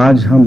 آج ہم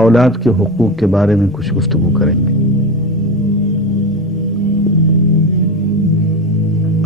اولاد کے حقوق کے بارے میں کچھ گفتگو کریں گے۔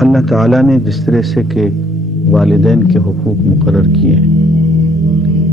اللہ تعالیٰ نے جس طرح سے کہ والدین کے حقوق مقرر کیے ہیں،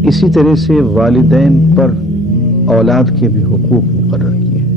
اسی طرح سے والدین پر اولاد کے بھی حقوق مقرر کیے ہیں۔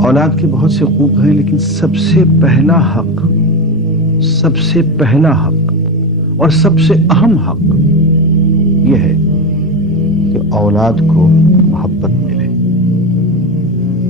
اولاد کے بہت سے حقوق ہیں، لیکن سب سے پہلا حق اور سب سے اہم حق یہ ہے کہ اولاد کو محبت ملے۔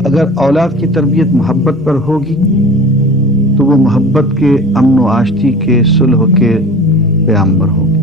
اگر اولاد کی تربیت محبت پر ہوگی تو وہ محبت کے، امن و آشتی کے، صلح کے پیغمبر ہوں گے۔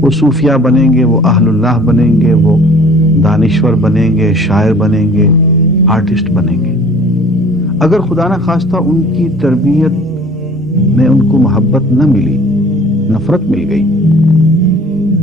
وہ صوفیاء بنیں گے، وہ اہل اللہ بنیں گے، وہ دانشور بنیں گے، شاعر بنیں گے، آرٹسٹ بنیں گے۔ اگر خدا نہ خواستہ ان کی تربیت میں ان کو محبت نہ ملی، نفرت مل گئی،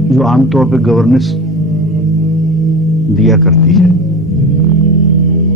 جو عام طور پہ گورننس دیا کرتی ہے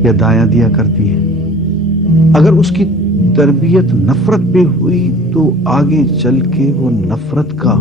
یا دایاں دیا کرتی ہے، اگر اس کی تربیت نفرت پہ ہوئی تو آگے چل کے وہ نفرت کا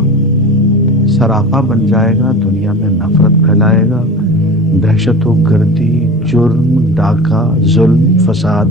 سراپا بن جائے گا، دنیا میں نفرت پھیلائے گا، دہشت و گردی، جرم، ڈاکہ، ظلم، فساد،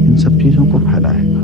ان سب چیزوں کو پھیلائے گا۔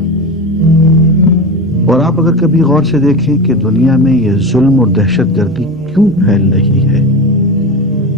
اور آپ اگر کبھی غور سے دیکھیں کہ دنیا میں یہ ظلم اور دہشت گردی کیوں پھیل رہی ہے،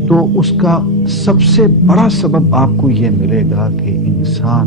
تو اس کا سب سے بڑا سبب آپ کو یہ ملے گا کہ انسان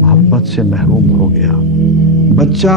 محبت سے محروم ہو گیا۔ بچہ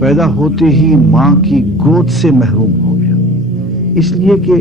پیدا ہوتے ہی ماں کی گود سے محروم ہو گیا، اس لیے کہ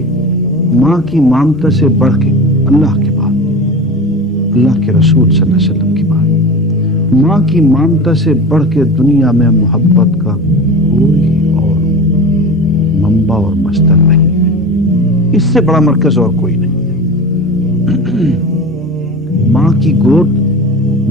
ماں کی ممتا سے بڑھ کے اللہ کے بعد، اللہ کے رسول صلی اللہ علیہ وسلم کی بات، ماں کی ممتا سے بڑھ کے دنیا میں محبت کا کوئی اور منبع اور مصدر نہیں ہے، اس سے بڑا مرکز اور کوئی نہیں ہے۔ ماں کی گود،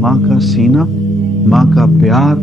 ماں کا سینہ، ماں کا پیار،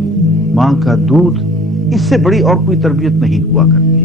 ماں کا دودھ، اس سے بڑی اور کوئی تربیت نہیں ہوا کرتی۔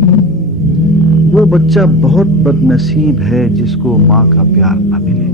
وہ بچہ بہت بد نصیب ہے جس کو ماں کا پیار نہ ملے،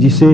جسے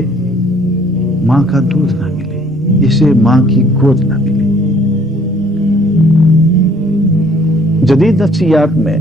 ماں کا دودھ نہ ملے، جسے ماں کی گود نہ ملے۔ جدید نفسیات میں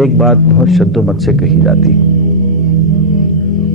ایک بات بہت شد و مت سے کہی جاتی،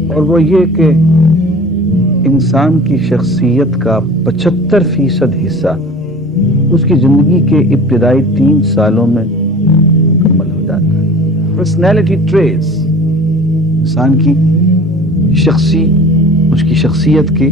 اور وہ یہ کہ انسان کی شخصیت کا 75% حصہ اس کی زندگی کے ابتدائی 3 سالوں میں مکمل ہو جاتا ہے۔ پرسنالٹی ٹریٹس، انسان کی اس کی شخصیت کی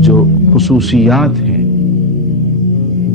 جو خصوصیات ہیں،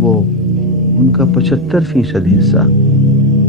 وہ ان کا 75% حصہ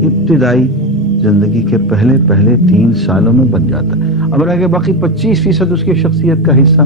ابتدائی زندگی کے پہلے 3 سالوں میں بن جاتا ہے۔ اب رہ گیا باقی 25% اس کی شخصیت کا حصہ،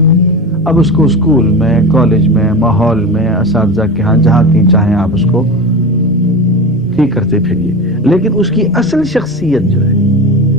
اب اس کو اسکول میں، کالج میں، ماحول میں، اساتذہ کے ہاں، جہاں کہیں چاہیں آپ اس کو ٹھیک کرتے پھریے، لیکن اس کی اصل شخصیت جو ہے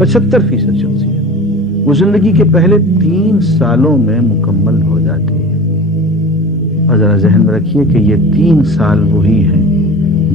75% شخصیت وہ زندگی کے پہلے 3 سالوں میں مکمل ہو جاتی ہے۔ اور ذرا ذہن میں رکھیے کہ یہ 3 سال وہی ہیں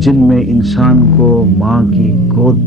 جن میں انسان کو ماں کی گود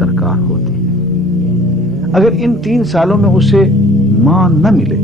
درکار ہوتی ہے۔ اگر ان 3 سالوں میں اسے ماں نہ ملے،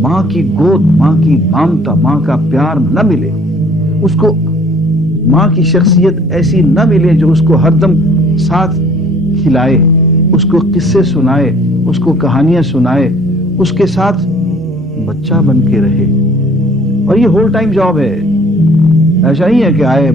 ماں کی گود، ماں کی ممتا، ماں کا پیار نہ ملے، اس کو ماں کی شخصیت ایسی نہ ملے جو اس کو ہر دم ساتھ کھلائے، اس کو قصے سنائے، اس کو کہانیاں سنائے، اس کے ساتھ بچہ بن کے رہے۔ اور یہ ہول ٹائم جاب ہے، ایسا نہیں ہے کہ آئے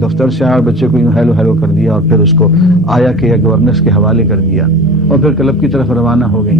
دفتر سے آئے بچے کو ہیلو ہیلو کر دیا اور پھر اس کو آیا کہ یا گورننس کے حوالے کر دیا اور پھر کلب کی طرف روانہ ہو گئی۔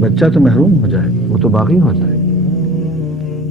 بچہ تو محروم ہو جائے، وہ تو باغی ہو جائے۔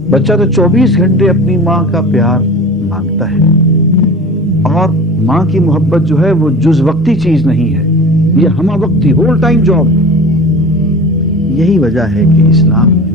بچہ تو 24 گھنٹے اپنی ماں کا پیار مانگتا ہے، اور ماں کی محبت جو ہے وہ جز وقتی چیز نہیں ہے، یہ ہمہ وقتی، ہول ٹائم جاب۔ یہی وجہ ہے کہ اسلام میں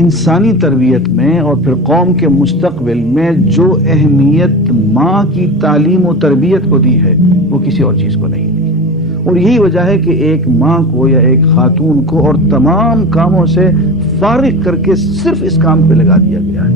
انسانی تربیت میں اور پھر قوم کے مستقبل میں جو اہمیت ماں کی تعلیم و تربیت کو دی ہے وہ کسی اور چیز کو نہیں دی ہے۔ اور یہی وجہ ہے کہ ایک ماں کو یا ایک خاتون کو اور تمام کاموں سے فارغ کر کے صرف اس کام پہ لگا دیا گیا ہے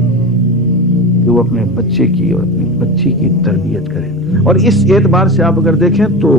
کہ وہ اپنے بچے کی اور اپنی بچی کی تربیت کرے۔ اور اس اعتبار سے آپ اگر دیکھیں تو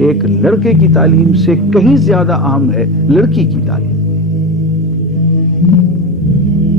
ایک لڑکے کی تعلیم سے کہیں زیادہ اہم ہے لڑکی کی تعلیم۔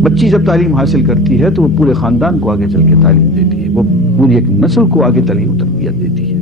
بچی جب تعلیم حاصل کرتی ہے تو وہ پورے خاندان کو آگے چل کے تعلیم دیتی ہے، وہ پوری ایک نسل کو آگے تعلیم و تربیت دیتی ہے۔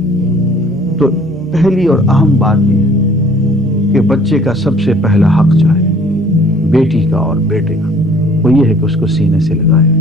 تو پہلی اور اہم بات یہ ہے کہ بچے کا سب سے پہلا حق جو ہے بیٹی کا اور بیٹے کا، وہ یہ ہے کہ اس کو سینے سے لگایا جائے۔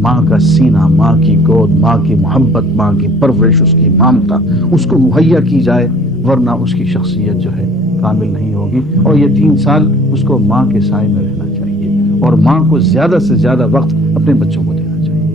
ماں کا سینہ، ماں کی گود، ماں کی محبت، ماں کی پرورش، اس کی مامتا اس کو مہیا کی جائے، ورنہ اس کی شخصیت جو ہے کامل نہیں ہوگی۔ اور یہ 3 سال اس کو ماں کے سائے میں رہنا چاہیے اور ماں کو زیادہ سے زیادہ وقت اپنے بچوں کو دینا چاہیے۔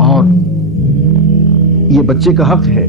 اور یہ بچے کا حق ہے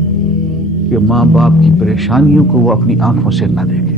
کہ ماں باپ کی پریشانیوں کو وہ اپنی آنکھوں سے نہ دیکھے۔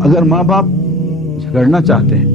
اگر ماں باپ جھگڑنا چاہتے ہیں،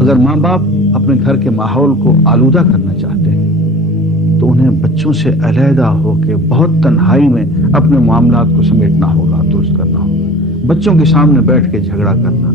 اگر ماں باپ اپنے گھر کے ماحول کو آلودہ کرنا چاہتے ہیں، تو انہیں بچوں سے علیحدہ ہو کے بہت تنہائی میں اپنے معاملات کو سمیٹنا ہوگا، درست کرنا ہوگا۔ بچوں کے سامنے بیٹھ کے جھگڑا کرنا،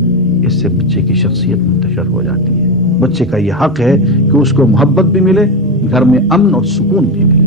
اس سے بچے کی شخصیت منتشر ہو جاتی ہے۔ بچے کا یہ حق ہے کہ اس کو محبت بھی ملے، گھر میں امن اور سکون بھی ملے۔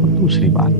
اور دوسری بات،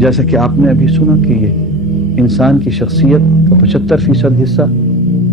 جیسا کہ آپ نے ابھی سنا کہ یہ انسان کی شخصیت کا 75% حصہ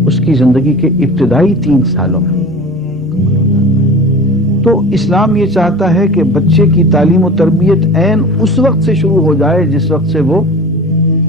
اس کی زندگی کے ابتدائی 3 سالوں میں مکمل ہو جاتا ہے۔ تو اسلام یہ چاہتا ہے کہ بچے کی تعلیم و تربیت عین اس وقت سے شروع ہو جائے جس وقت سے وہ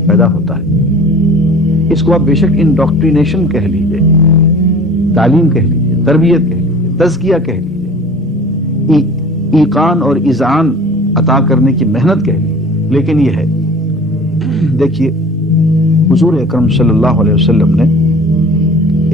پیدا ہوتا ہے۔ اس کو آپ بے شک انڈاکٹرینیشن کہہ لیجئے، تعلیم کہہ لیجئے، تربیت کہہ لیجئے، تزکیہ کہہ لیجئے، ایقان اور اذعان عطا کرنے کی محنت کہہ لیجئے، لیکن یہ ہے، دیکھیے حضور اکرم صلی اللہ علیہ وسلم نے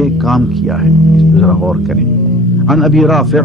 ایک کام کیا ہے، اس پر ذرا غور کریں۔ عن ابی رافع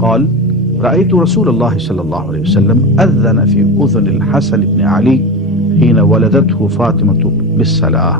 قال رأيت رسول الله صلى الله عليه وسلم أذن في أذن الحسن بن علي حين ولدته فاطمة بالصلاة،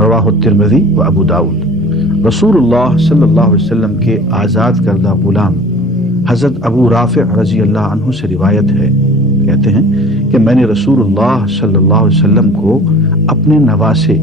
رواہ الترمذی و ابو داؤد۔ رسول اللہ صلی اللہ علیہ وسلم کے آزاد کردہ غلام حضرت ابو رافع رضی اللہ عنہ سے روایت ہے، کہتے ہیں کہ میں نے رسول اللہ صلی اللہ علیہ وسلم کو اپنے نواسے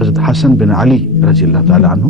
حضرت حسن بن علی رضی اللہ تعالیٰ عنہ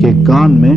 کے کان میں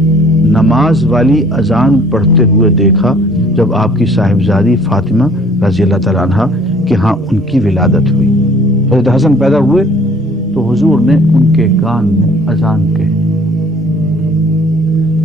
نماز والی اذان پڑھتے ہوئے دیکھا جب آپ کی صاحبزادی فاطمہ رضی اللہ تعالیٰ عنہ کہ ہاں ان کی ولادت ہوئی۔ حضرت حسن پیدا ہوئے تو حضور نے ان کے کان میں اذان کہی۔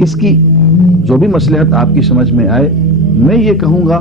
اس کی جو بھی مصلحت آپ کی سمجھ میں آئے، میں یہ کہوں گا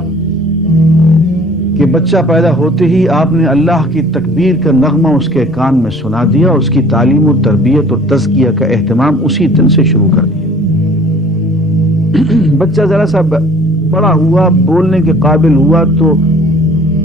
کہ بچہ پیدا ہوتے ہی آپ نے اللہ کی تکبیر کا نغمہ اس کے کان میں سنا دیا، اس کی تعلیم و تربیت اور تزکیہ کا اہتمام اسی دن سے شروع کر دیا۔ بچہ ذرا سا بڑا ہوا، بولنے کے قابل ہوا تو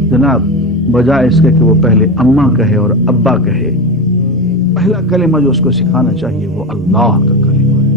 جناب بجائے اس کے کہ وہ پہلے اماں کہے اور ابا کہے، پہلا کلمہ جو اس کو سکھانا چاہیے وہ اللہ کا کلمہ ہے۔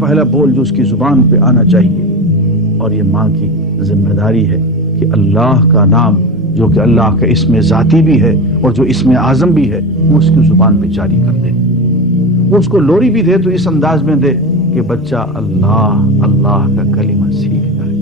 پہلا بول جو اس کی زبان پہ آنا چاہیے، اور یہ ماں کی ذمہ داری ہے کہ اللہ کا نام جو کہ اللہ کا اسم ذاتی بھی ہے اور جو اسم اعظم بھی ہے وہ اس کی زبان پہ جاری کر دے۔ وہ اس کو لوری بھی دے تو اس انداز میں دے کہ بچہ اللہ کا کلمہ سیکھ جائے۔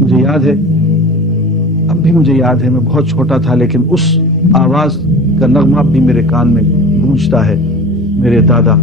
مجھے یاد ہے، اب بھی مجھے یاد ہے، میں بہت چھوٹا تھا لیکن اس آواز کا نغمہ اب بھی میرے کان میں گونجتا ہے۔ میرے دادا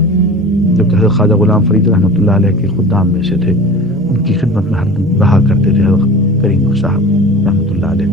جو کہ حضرت خواجہ غلام فرید رحمۃ اللہ علیہ کے خدام میں سے تھے، ان کی خدمت میں ہر دم رہا کرتے تھے حضرت کریم صاحب رحمۃ اللہ علیہ۔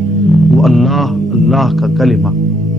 وہ اللہ کا کلمہ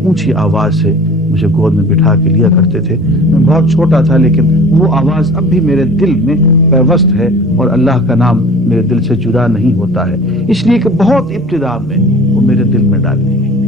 اونچی آواز سے مجھے گود میں بٹھا کے لیا کرتے تھے۔ میں بہت چھوٹا تھا لیکن وہ آواز اب بھی میرے دل میں پیوست ہے اور اللہ کا نام میرے دل سے جدا نہیں ہوتا ہے، اس لیے کہ بہت ابتدا میں وہ میرے دل میں ڈال دی گئی تھی۔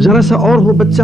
ذرا سا اور ہو بچہ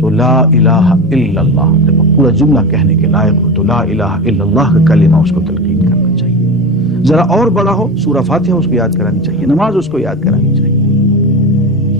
تو لا الہ الا اللہ، جب پورا جملہ کہنے کے لائق ہو تو لا الہ الا اللہ کا کلمہ اس کو تلقین کرنا چاہیے۔ ذرا اور بڑا ہو، سورہ فاتحہ اس کو یاد کرانی چاہیے، نماز اس کو یاد کرانی چاہیے۔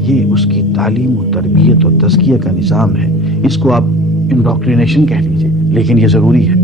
یہ اس کی تعلیم و تربیت اور تزکیہ کا نظام ہے۔ اس کو آپ انڈاکٹرینیشن کہہ لیجئے، لیکن یہ ضروری ہے۔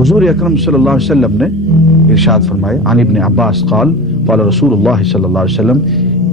حضور اکرم صلی اللہ علیہ وسلم نے ارشاد فرمائے، عن ابن عباس قال قال رسول اللہ صلی اللہ علیہ وسلم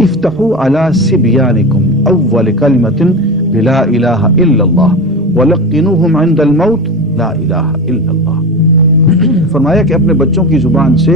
افتحوا على صبيانكم اول كلمة بلا الہ الا اللہ ولقنوهم عند الموت لا الہ الا اللہ۔ فرمایا کہ اپنے بچوں کی زبان سے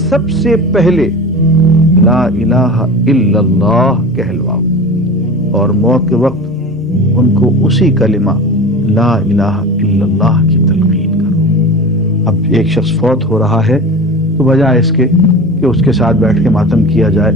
سب سے پہلے لا الہ الا اللہ کہلواؤ، اور موت کے وقت ان کو اسی کلمہ لا الہ الا اللہ کی تلقین کرو۔ اب ایک شخص فوت ہو رہا ہے تو بجائے اس کے کہ اس کے ساتھ بیٹھ کے ماتم کیا جائے،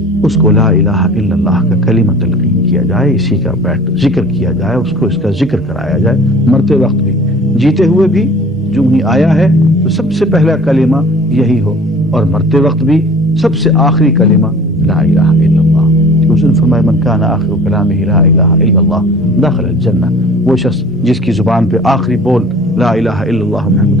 اس کو لا الہ الا اللہ کا کلمہ تلقین کیا جائے، اسی کا بیٹھ ذکر کیا جائے، اس کو اس کا ذکر کرایا جائے، مرتے وقت بھی جیتے ہوئے بھی جو ہی آیا ہے تو سب سے پہلا کلمہ یہی ہو، اور مرتے وقت بھی سب سے آخری کلمہ لا الہ الا اللہ۔ اس نے فرمایا من کان آخر کلامہ لا الہ الا اللہ دخل الجنہ، وہ شخص جس کی زبان پہ آخری بول لا الہ الا اللہ محمد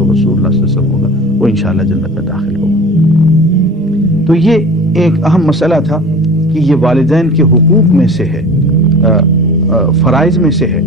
رسول اللہ صلی اللہ علیہ وسلم ہوگا، وہ انشاءاللہ جنت میں داخل ہوگا۔ تو یہ ایک اہم مسئلہ تھا کہ یہ والدین کے حقوق میں سے ہے، فرائض میں سے ہے،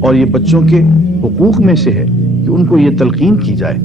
اور یہ بچوں کے حقوق میں سے ہے کہ ان کو یہ تلقین کی جائے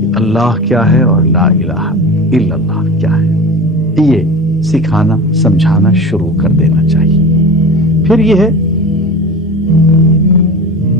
کہ اللہ کیا ہے اور لا الہ الا اللہ کیا ہے، یہ سکھانا سمجھانا شروع کر دینا چاہیے۔ پھر یہ ہے،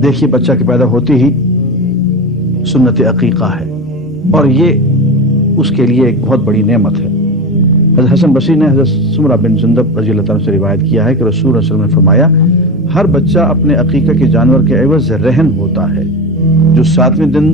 دیکھیے بچہ کے پیدا ہوتے ہی سنت عقیقہ ہے، اور یہ اس کے لیے ایک بہت بڑی نعمت ہے۔ حضرت حسن بصری نے حضرت سمرہ بن جندب رضی اللہ تعالیٰ سے روایت کیا ہے کہ رسول اللہ صلی اللہ علیہ وسلم نے فرمایا ہر بچہ اپنے عقیقہ کے جانور کے عوض رہن ہوتا ہے، جو 7ویں دن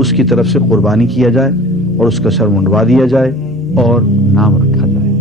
اس کی طرف سے قربانی کیا جائے اور اس کا سر منڈوا دیا جائے اور نام رکھا جائے۔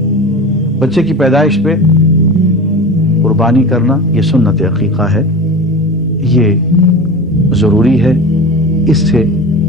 بچے کی پیدائش پہ قربانی کرنا یہ سنت عقیقہ ہے، یہ ضروری ہے۔ اس سے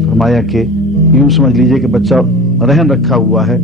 فرمایا کہ یوں سمجھ لیجئے کہ بچہ رہن رکھا ہوا ہے،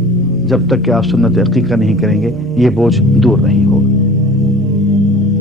جب تک کہ آپ سنت عقیقہ نہیں کریں گے یہ بوجھ دور نہیں ہوگا۔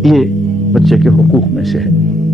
یہ بچے کے حقوق میں سے ہے،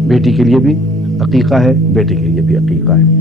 بیٹی کے لیے بھی عقیقہ ہے، بیٹے کے لیے بھی عقیقہ ہے۔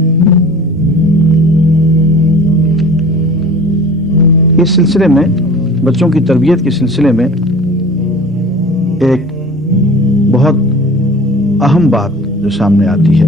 اس سلسلے میں بچوں کی تربیت کے سلسلے میں ایک بہت اہم بات جو سامنے آتی ہے،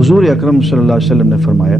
حضور اکرم صلی اللہ علیہ وسلم نے فرمایا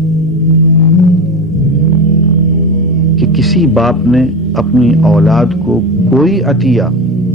کہ کسی باپ نے اپنی اولاد کو کوئی عطیہ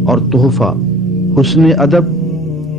اور تحفہ حسن ادب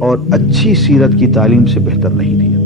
اور اچھی سیرت کی تعلیم سے بہتر نہیں دیا۔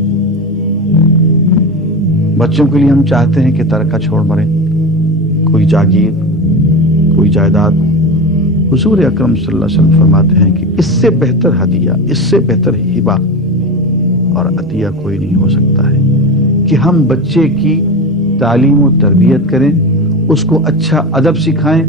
بچوں کے لیے ہم چاہتے ہیں کہ ترکہ چھوڑ مریں، کوئی جاگیر، کوئی جائیداد۔ حضور اکرم صلی اللہ علیہ وسلم فرماتے ہیں کہ اس سے بہتر ہدیہ، اس سے بہتر ہبہ اور عطیہ کوئی نہیں ہو سکتا ہے کہ ہم بچے کی تعلیم و تربیت کریں، اس کو اچھا ادب سکھائیں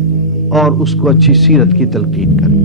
اور اس کو اچھی سیرت کی تلقین کریں۔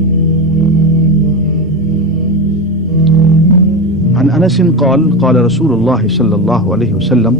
عن انس قال قال رسول اللہ صلی اللہ علیہ وسلم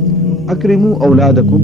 اکرموا اولادکم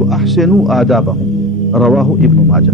واحسنوا آدابهم رواہ ابن ماجہ۔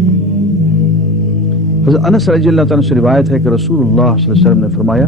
حضرت انس رضی اللہ تعالیٰ سے روایت ہے کہ رسول اللہ صلی اللہ علیہ وسلم نے فرمایا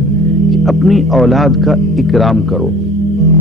کہ اپنی اولاد کا اکرام کرو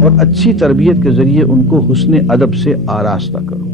اور اچھی تربیت کے ذریعے ان کو حسن ادب سے آراستہ کرو۔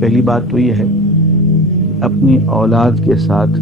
پہلی بات تو یہ ہے اپنی اولاد کے ساتھ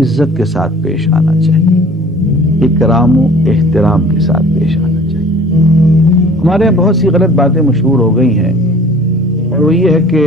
عزت کے ساتھ پیش آنا چاہیے، اکرام و احترام کے ساتھ پیش آنا چاہیے۔ ہمارے یہاں بہت سی غلط باتیں مشہور ہو گئی ہیں، اور وہ یہ ہے کہ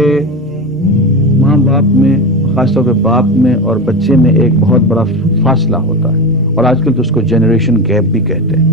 ماں باپ میں، خاص طور پہ باپ میں اور بچے میں ایک بہت بڑا فاصلہ ہوتا ہے، اور آج کل تو اس کو جنریشن گیپ بھی کہتے ہیں۔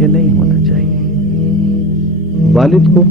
یہ نہیں ہونا چاہیے۔ والد کو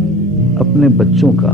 اپنے بچوں کا،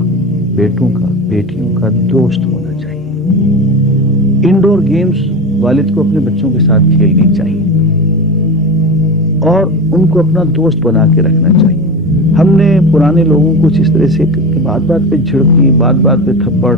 بیٹوں کا، بیٹیوں کا دوست ہونا چاہیے۔ انڈور گیمز والد کو اپنے بچوں کے ساتھ کھیلنی چاہیے اور ان کو اپنا دوست بنا کے رکھنا چاہیے۔ ہم نے پرانے لوگوں کو اس طرح سے کہ بات بات پہ جھڑکی، بات بات پہ تھپڑ،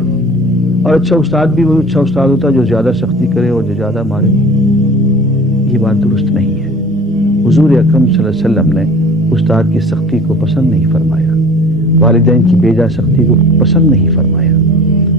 اور اچھا استاد بھی وہی اچھا استاد ہوتا ہے جو زیادہ سختی کرے اور جو زیادہ مارے۔ یہ بات درست نہیں ہے۔ حضور اکرم صلی اللہ علیہ وسلم نے استاد کی سختی کو پسند نہیں فرمایا، والدین کی بیجا سختی کو پسند نہیں فرمایا،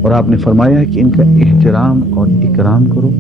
اور آپ نے فرمایا ہے کہ ان کا احترام اور اکرام کرو،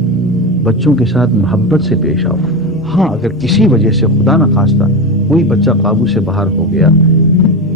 بچوں کے ساتھ محبت سے پیش آؤ۔ ہاں اگر کسی وجہ سے خدا نخواستہ کوئی بچہ قابو سے باہر ہو گیا،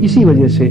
کسی وجہ سے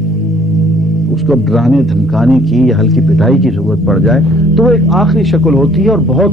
اس کو ڈرانے دھمکانے کی یا ہلکی پٹائی کی ضرورت پڑ جائے تو وہ ایک آخری شکل ہوتی ہے، اور بہت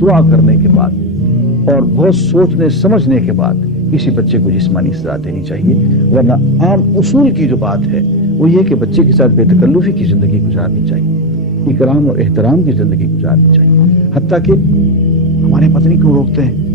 دعا کرنے کے بعد اور بہت سوچنے سمجھنے کے بعد کسی بچے کو جسمانی سزا دینی چاہیے، ورنہ عام اصول کی جو بات ہے وہ یہ کہ بچے کے ساتھ بے تکلفی کی زندگی گزارنی چاہیے، اکرام اور احترام کی زندگی گزارنی چاہیے۔ حتیٰ کہ ہمارے پتنی کو روکتے ہیں،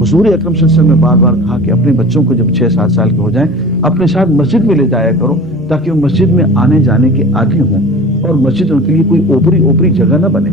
حضور اکرم صلی اللہ علیہ وسلم نے بار بار کہا کہ اپنے بچوں کو جب 6-7 سال کے ہو جائیں اپنے ساتھ مسجد میں لے جایا کرو، تاکہ وہ مسجد میں آنے جانے کے عادی ہوں اور مسجد ان کے لیے کوئی اوپری جگہ نہ بنے۔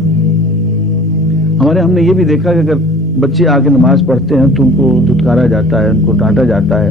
ہم نے یہ بھی دیکھا کہ اگر بچے آ کے نماز پڑھتے ہیں تو ان کو دھتکارا جاتا ہے، ان کو ڈانٹا جاتا ہے،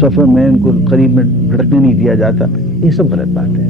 صف میں ان کو قریب میں بھٹکنے نہیں دیا جاتا. یہ سب غلط بات ہے.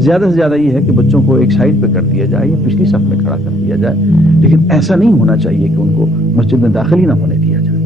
زیادہ سے زیادہ یہ ہے کہ بچوں کو ایک سائڈ پہ کر دیا جائے یا پچھلی صف میں کھڑا کر دیا جائے، لیکن ایسا نہیں ہونا چاہیے کہ ان کو مسجد میں داخل ہی نہ ہونے دیا جائے.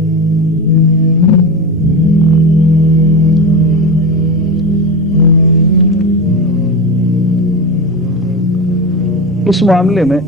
اس معاملے میں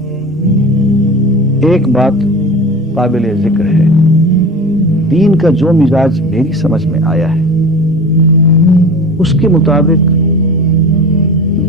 ایک بات قابل ذکر ہے. دین کا جو مزاج میری سمجھ میں آیا ہے اس کے مطابق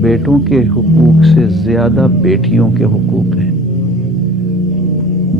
بیٹوں کے حقوق سے زیادہ بیٹیوں کے حقوق ہیں،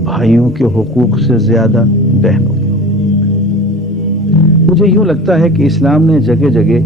بھائیوں کے حقوق سے زیادہ بہنوں کے حقوق ہیں. مجھے یوں لگتا ہے کہ اسلام نے جگہ جگہ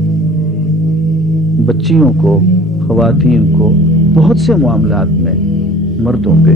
بچیوں کو، خواتین کو بہت سے معاملات میں مردوں پہ،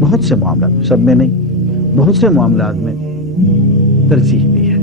بہت سے معاملات میں، سب میں نہیں، بہت سے معاملات میں ترجیح دی ہے.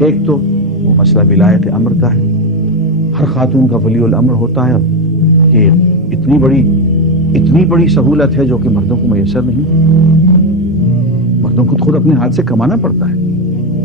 ایک تو وہ مسئلہ ولایت امر کا ہے. ہر خاتون کا ولی الامر ہوتا ہے. یہ اتنی بڑی سہولت ہے جو کہ مردوں کو میسر نہیں. مردوں کو خود اپنے ہاتھ سے کمانا پڑتا ہے،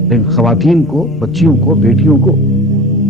لیکن خواتین کو، بچیوں کو، بیٹیوں کو،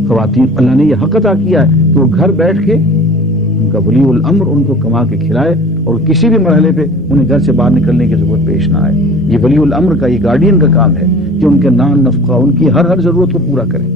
خواتین اللہ نے یہ حق عطا کیا ہے کہ وہ گھر بیٹھ کے ان کا ولی الامر ان کو کما کے کھلائے اور کسی بھی مرحلے پہ انہیں گھر سے باہر نکلنے کی ضرورت پیش نہ آئے. یہ ولی الامر کا، یہ گارڈین کا کام ہے کہ ان کے نان نفقہ، ان کی ہر ضرورت کو پورا کرے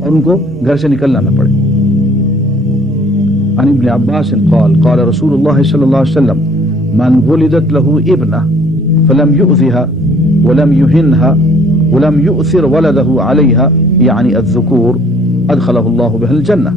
اور ان کو گھر سے نکلنا نہ پڑے. عن ابن عباس قال رسول اللہ صلی اللہ علیہ وسلم من ولدت له ابنہ فلم يؤذها ولم يهنها ولم يؤثر ولده عليها يعني الذكور ادخله الله به الجنہ.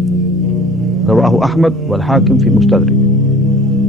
رواہ احمد والحاکم فی مستدرک.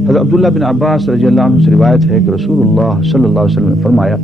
حضرت عبداللہ بن عباس رضی اللہ عنہ سے روایت ہے کہ رسول اللہ صلی اللہ علیہ وسلم نے فرمایا،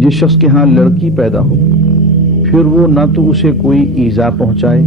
جس شخص کے ہاں لڑکی پیدا ہو پھر وہ نہ تو اسے کوئی ایذا پہنچائے،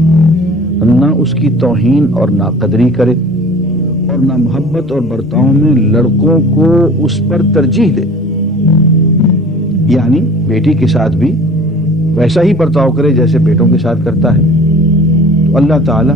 نہ اس کی توہین اور ناقدری کرے، اور نہ محبت اور برتاؤ میں لڑکوں کو اس پر ترجیح دے، یعنی بیٹی کے ساتھ بھی ویسا ہی برتاؤ کرے جیسے بیٹوں کے ساتھ کرتا ہے. تو اللہ تعالی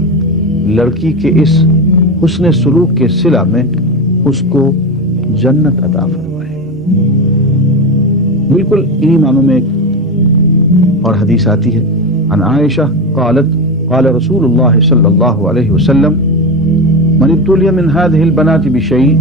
لڑکی کے اس حسن سلوک کے صلہ میں اس کو جنت عطا فرمائے گا. بالکل انہی معنوں میں ایک اور حدیث آتی ہے. عن عائشہ قالت قال رسول اللہ صلی اللہ علیہ وسلم من ابتلی من هذه البنات بشيء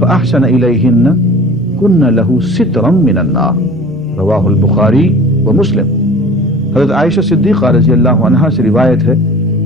فاحسن الیہن کن له سترا من النار. رواہ البخاری و مسلم. حضرت عائشہ صدیقہ رضی اللہ عنہا سے روایت ہے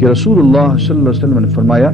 کہ رسول اللہ صلی اللہ علیہ وسلم نے فرمایا،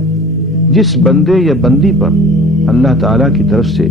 جس بندے یا بندی پر اللہ تعالیٰ کی طرف سے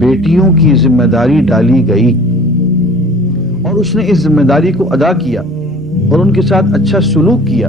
بیٹیوں کی ذمہ داری ڈالی گئی اور اس نے اس ذمہ داری کو ادا کیا اور ان کے ساتھ اچھا سلوک کیا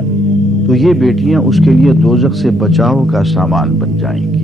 تو یہ بیٹیاں اس کے لیے دوزخ سے بچاؤ کا سامان بن جائیں گی.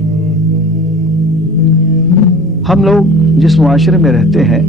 ہم لوگ جس معاشرے میں رہتے ہیں،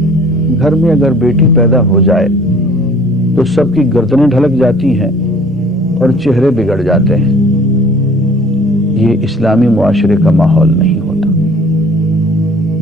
گھر میں اگر بیٹی پیدا ہو جائے تو سب کی گردنیں ڈھلک جاتی ہیں اور چہرے بگڑ جاتے ہیں. یہ اسلامی معاشرے کا ماحول نہیں ہوتا.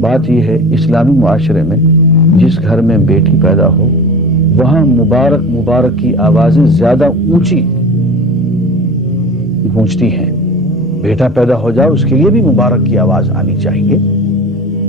بات یہ ہے، اسلامی معاشرے میں جس گھر میں بیٹی پیدا ہو وہاں مبارک مبارک کی آوازیں زیادہ اونچی گونجتی ہیں. بیٹا پیدا ہو جائے اس کے لیے بھی مبارک کی آواز آنی چاہیے،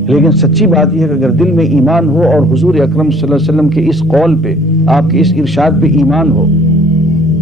لیکن سچی بات یہ ہے کہ اگر دل میں ایمان ہو اور حضور اکرم صلی اللہ علیہ وسلم کے اس قول پہ، آپ کے اس ارشاد پہ ایمان ہو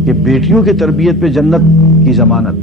کہ بیٹیوں کی تربیت پہ جنت کی ضمانت،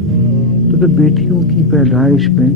تو پھر بیٹیوں کی پیدائش میں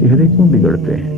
چہرے کیوں بگڑتے ہیں؟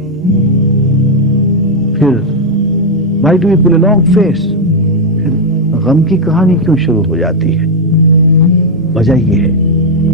پھر why do we pull a long face؟ پھر غم کی کہانی کیوں شروع ہو جاتی ہے؟ وجہ یہ ہے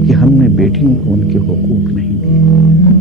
کہ ہم نے بیٹیوں کو ان کے حقوق نہیں دیے،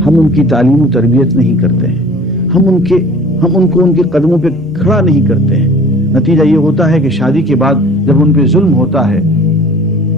ہم ان کی تعلیم و تربیت نہیں کرتے ہیں، ہم ان کو ان کے قدموں پہ کھڑا نہیں کرتے ہیں. نتیجہ یہ ہوتا ہے کہ شادی کے بعد جب ان پہ ظلم ہوتا ہے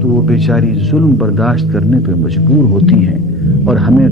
تو وہ بیچاری ظلم برداشت کرنے پہ مجبور ہوتی ہیں اور ہمیں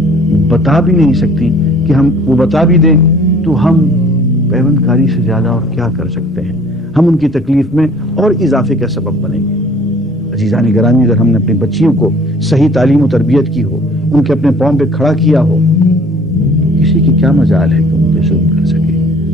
بتا بھی نہیں سکتی کہ ہم وہ بتا بھی دیں تو ہم پیوند کاری سے زیادہ اور کیا کر سکتے ہیں. ہم ان کی تکلیف میں اور اضافے کا سبب بنیں گے. عزیزان گرامی، اگر ہم نے اپنی بچیوں کو صحیح تعلیم و تربیت کی ہو، ان کے اپنے پاؤں پہ کھڑا کیا ہو، کسی کی کیا مجال ہے کہ ان پہ ظلم کر سکے؟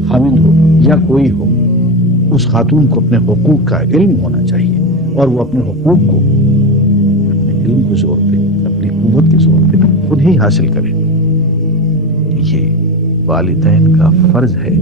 خاوند ہو یا کوئی ہو، اس خاتون کو اپنے حقوق کا علم ہونا چاہیے اور وہ اپنے حقوق کو اپنے علم کے زور پہ، اپنی قوت کے زور پہ خود ہی حاصل کرے. یہ والدین کا فرض ہے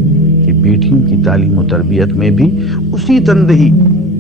کہ بیٹیوں کی تعلیم و تربیت میں بھی اسی تندہی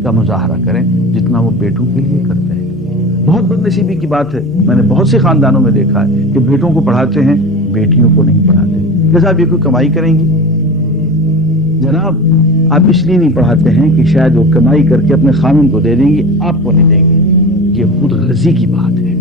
کا مظاہرہ کریں جتنا وہ بیٹوں کے لیے کرتے ہیں۔ بہت بد نصیبی کی بات ہے، میں نے بہت سے خاندانوں میں دیکھا ہے کہ بیٹوں کو پڑھاتے ہیں، بیٹیوں کو نہیں پڑھاتے۔ کہ صاحب یہ کوئی کمائی کریں گی؟ جناب آپ اس لیے نہیں پڑھاتے ہیں کہ شاید وہ کمائی کر کے اپنے خامن کو دے دیں گی، آپ کو نہیں دیں گی۔ یہ خود غرضی کی بات ہے۔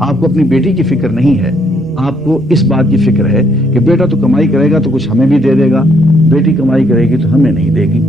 آپ کو اپنی بیٹی کی فکر نہیں ہے، آپ کو اس بات کی فکر ہے کہ بیٹا تو کمائی کرے گا تو کچھ ہمیں بھی دے دے گا، بیٹی کمائی کرے گی تو ہمیں نہیں دے گی،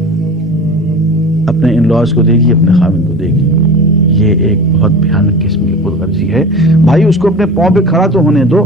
اپنے ان لاز کو دے گی، اپنے خامن کو دے گی۔ یہ ایک بہت بھیانک قسم کی خود غرضی ہے۔ بھائی اس کو اپنے پاؤں پہ کھڑا تو ہونے دو،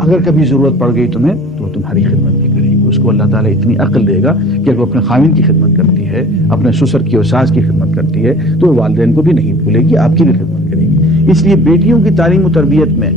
اگر کبھی ضرورت پڑ گئی تمہیں تو وہ تمہاری خدمت بھی کرے گی۔ اس کو اللہ تعالیٰ اتنی عقل دے گا کہ اگر وہ اپنے خامن کی خدمت کرتی ہے، اپنے سسر کی اور ساس کی خدمت کرتی ہے تو وہ والدین کو بھی نہیں بھولے گی، آپ کی بھی خدمت کرے گی۔ اس لیے بیٹیوں کی تعلیم و تربیت میں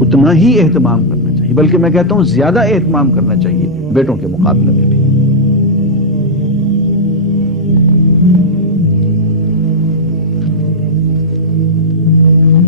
اتنا ہی اہتمام کرنا چاہیے، بلکہ میں کہتا ہوں زیادہ اہتمام کرنا چاہیے بیٹوں کے مقابلے میں بھی۔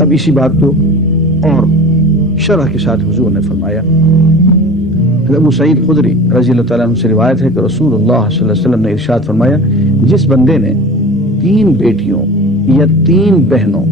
اب اسی بات کو اور شرح کے ساتھ حضور نے فرمایا، ابو سعید خدری رضی اللہ تعالیٰ عنہ سے روایت ہے کہ رسول اللہ صلی اللہ علیہ وسلم نے ارشاد فرمایا، جس بندے نے 3 بیٹیوں یا 3 بہنوں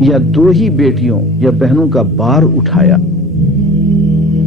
یا 2 ہی بیٹیوں یا بہنوں کا بار اٹھایا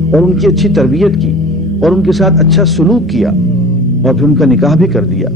اور ان کی اچھی تربیت کی اور ان کے ساتھ اچھا سلوک کیا اور پھر ان کا نکاح بھی کر دیا،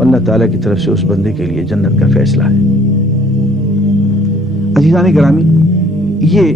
اللہ تعالیٰ کی طرف سے اس بندے کے لیے جنت کا فیصلہ ہے۔ عزیزان گرامی، یہ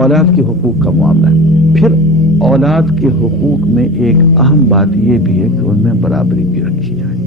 اولاد کے حقوق کا معاملہ ہے۔ پھر اولاد کے حقوق میں ایک اہم بات یہ بھی ہے کہ ان میں برابری بھی رکھی جائے۔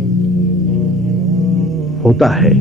ہوتا ہے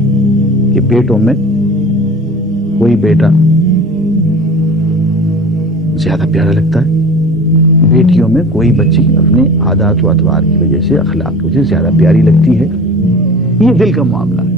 کہ بیٹوں میں کوئی بیٹا زیادہ پیارا لگتا ہے، بیٹیوں میں کوئی بچی اپنے عادات و اطوار کی وجہ سے، اخلاق کی وجہ سے زیادہ پیاری لگتی ہے۔ یہ دل کا معاملہ ہے،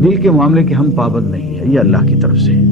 دل کے معاملے کے ہم پابند نہیں ہیں، یہ اللہ کی طرف سے ہے۔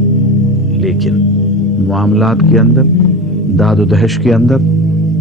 لیکن معاملات کے اندر، داد و دہش کے اندر،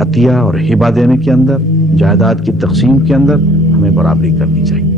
عطیہ اور ہبہ دینے کے اندر، جائیداد کی تقسیم کے اندر ہمیں برابری کرنی چاہیے۔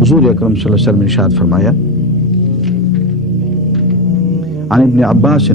حضور اکرم صلی اللہ علیہ وسلم نے ارشاد فرمایا، عن ابن عباس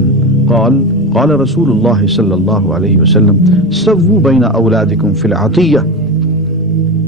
قال قال رسول اللہ صلی اللہ علیہ وسلم سووا بین اولادکم فی العطیہ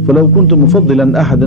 فلو كنت مفضلا احدا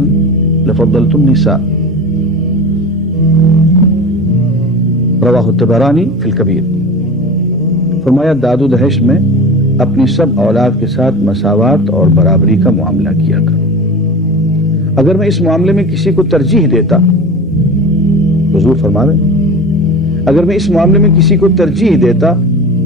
لفضلت النساء، رواہ الطبرانی فی الکبیر۔ فرمایا داد و دہش میں اپنی سب اولاد کے ساتھ مساوات اور برابری کا معاملہ کیا کرو۔ اگر میں اس معاملے میں کسی کو ترجیح دیتا، حضور فرما رہے ہیں، اگر میں اس معاملے میں کسی کو ترجیح دیتا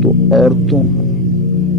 تو عورتوں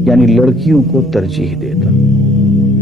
یعنی لڑکیوں کو ترجیح دیتا،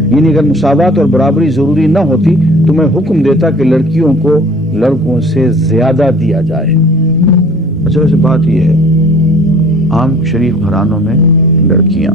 یعنی اگر مساوات اور برابری ضروری نہ ہوتی تو میں حکم دیتا کہ لڑکیوں کو لڑکوں سے زیادہ دیا جائے۔ اچھا ویسے بات یہ ہے، عام شریف گھرانوں میں لڑکیاں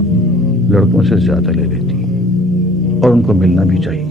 لڑکوں سے زیادہ لے لیتی ہیں اور ان کو ملنا بھی چاہیے۔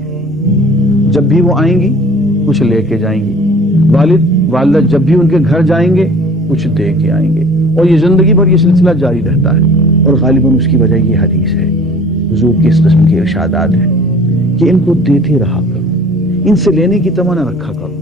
جب بھی وہ آئیں گی کچھ لے کے جائیں گی، والد والدہ جب بھی ان کے گھر جائیں گے کچھ دے کے آئیں گے، اور یہ زندگی بھر یہ سلسلہ جاری رہتا ہے۔ اور غالباً اس کی وجہ یہ حدیث ہے، حضور کی اس قسم کے ارشادات ہیں کہ ان کو دیتے رہا کرو، ان سے لینے کی تمنا رکھا کرو۔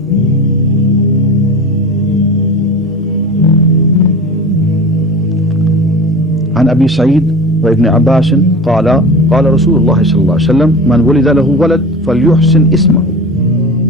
عن ابی سعید وابن عباس قال قال رسول الله صلى الله عليه وسلم من ولد له ولد فليحسن اسمه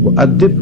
وأدب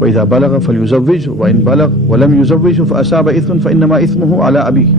فإذا بلغ فليزوجه وإن بلغ ولم يزوجه فأصاب إثم فإنما إثمه على أبيه۔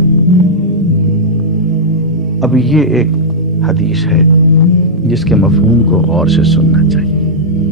اب یہ ایک حدیث ہے جس کے مفہوم کو غور سے سننا چاہیے،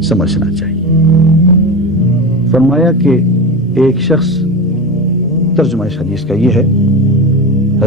سمجھنا چاہیے۔ فرمایا کہ ایک شخص، ترجمہ اس حدیث کا یہ ہے،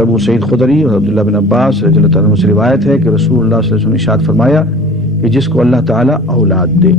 ابو سعید خدری اور عبداللہ بن عباس رضی اللہ تعالیٰ عنہ سے روایت ہے کہ رسول اللہ صلی اللہ علیہ وسلم نے ارشاد فرمایا کہ جس کو اللہ تعالیٰ اولاد دے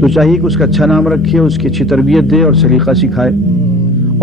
تو چاہیے کہ اس کا اچھا نام رکھے، اس کی اچھی تربیت دے اور سلیقہ سکھائے،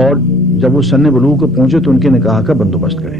اور جب وہ سن بلوغ کو پہنچے تو ان کے نکاح کا بندوبست کرے،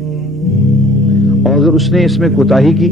اور اگر اس نے اس میں کوتاہی کی،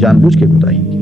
جان بوجھ کے کوتاہی کی،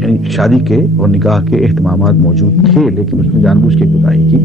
یعنی شادی کے اور نکاح کے اہتمامات موجود تھے لیکن اس نے جان بوجھ کے کوتاہی کی،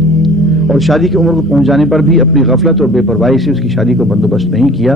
اور شادی کی عمر کو پہنچ جانے پر بھی اپنی غفلت اور بے پرواہی سے اس کی شادی کو بندوبست نہیں کیا،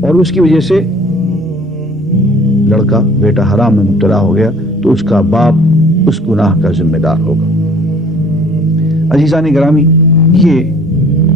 اور اس کی وجہ سے لڑکا بیٹا حرام میں مبتلا ہو گیا، تو اس کا باپ اس گناہ کا ذمہ دار ہوگا۔ عزیزان گرامی، یہ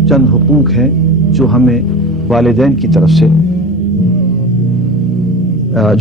چند حقوق ہیں جو ہمیں والدین کی طرف سے،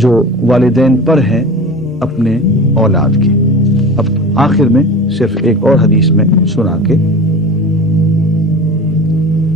جو والدین پر ہیں اپنے اولاد کے. اب آخر میں صرف ایک اور حدیث میں سنا کے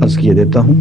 عرض کیے دیتا ہوں،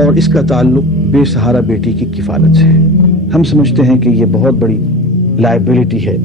اور اس کا تعلق بے سہارا بیٹی کی کفالت سے ہے. ہم سمجھتے ہیں کہ یہ بہت بڑی لائبلٹی ہے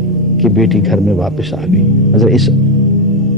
کہ بیٹی گھر میں واپس آ گئی. حضرت اس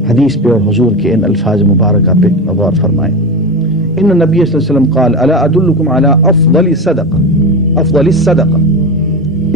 حدیث پہ اور حضور کے ان الفاظ مبارکہ پہ غور فرمائیں. ان نبی صلی اللہ علیہ وسلم قال الا ادلکم علی افضل الصدقہ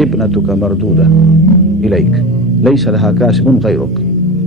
ابنتک مردودہ الیک لیس لها کاسب غیرک،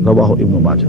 رواہ ابن ماجہ.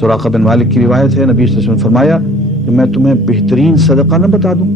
سراقہ بن مالک کی روایت ہے، نبی صلی اللہ علیہ وسلم فرمایا کہ میں تمہیں بہترین صدقہ نہ بتا دوں؟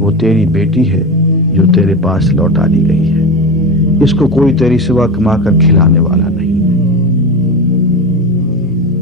وہ تیری بیٹی ہے جو تیرے پاس لوٹا دی گئی ہے، اس کو کوئی تیری سوا کما کر کھلانے والا نہیں.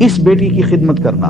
اس بیٹی کی خدمت کرنا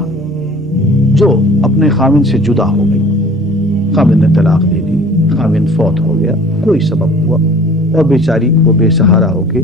جو اپنے خاوند سے جدا ہو گئی، خاوند نے طلاق دے دی، خاوند فوت ہو گیا، کوئی سبب ہوا اور بیچاری وہ بے سہارا ہو کے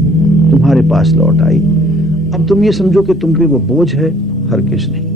تمہارے پاس لوٹ آئی. اب تم یہ سمجھو کہ تم پہ وہ بوجھ ہے، ہرگز نہیں.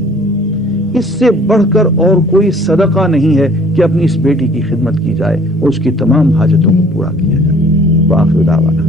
اس سے بڑھ کر اور کوئی صدقہ نہیں ہے کہ اپنی اس بیٹی کی خدمت کی جائے اور اس کی تمام حاجتوں کو پورا کیا جائے. وآخر دعوانا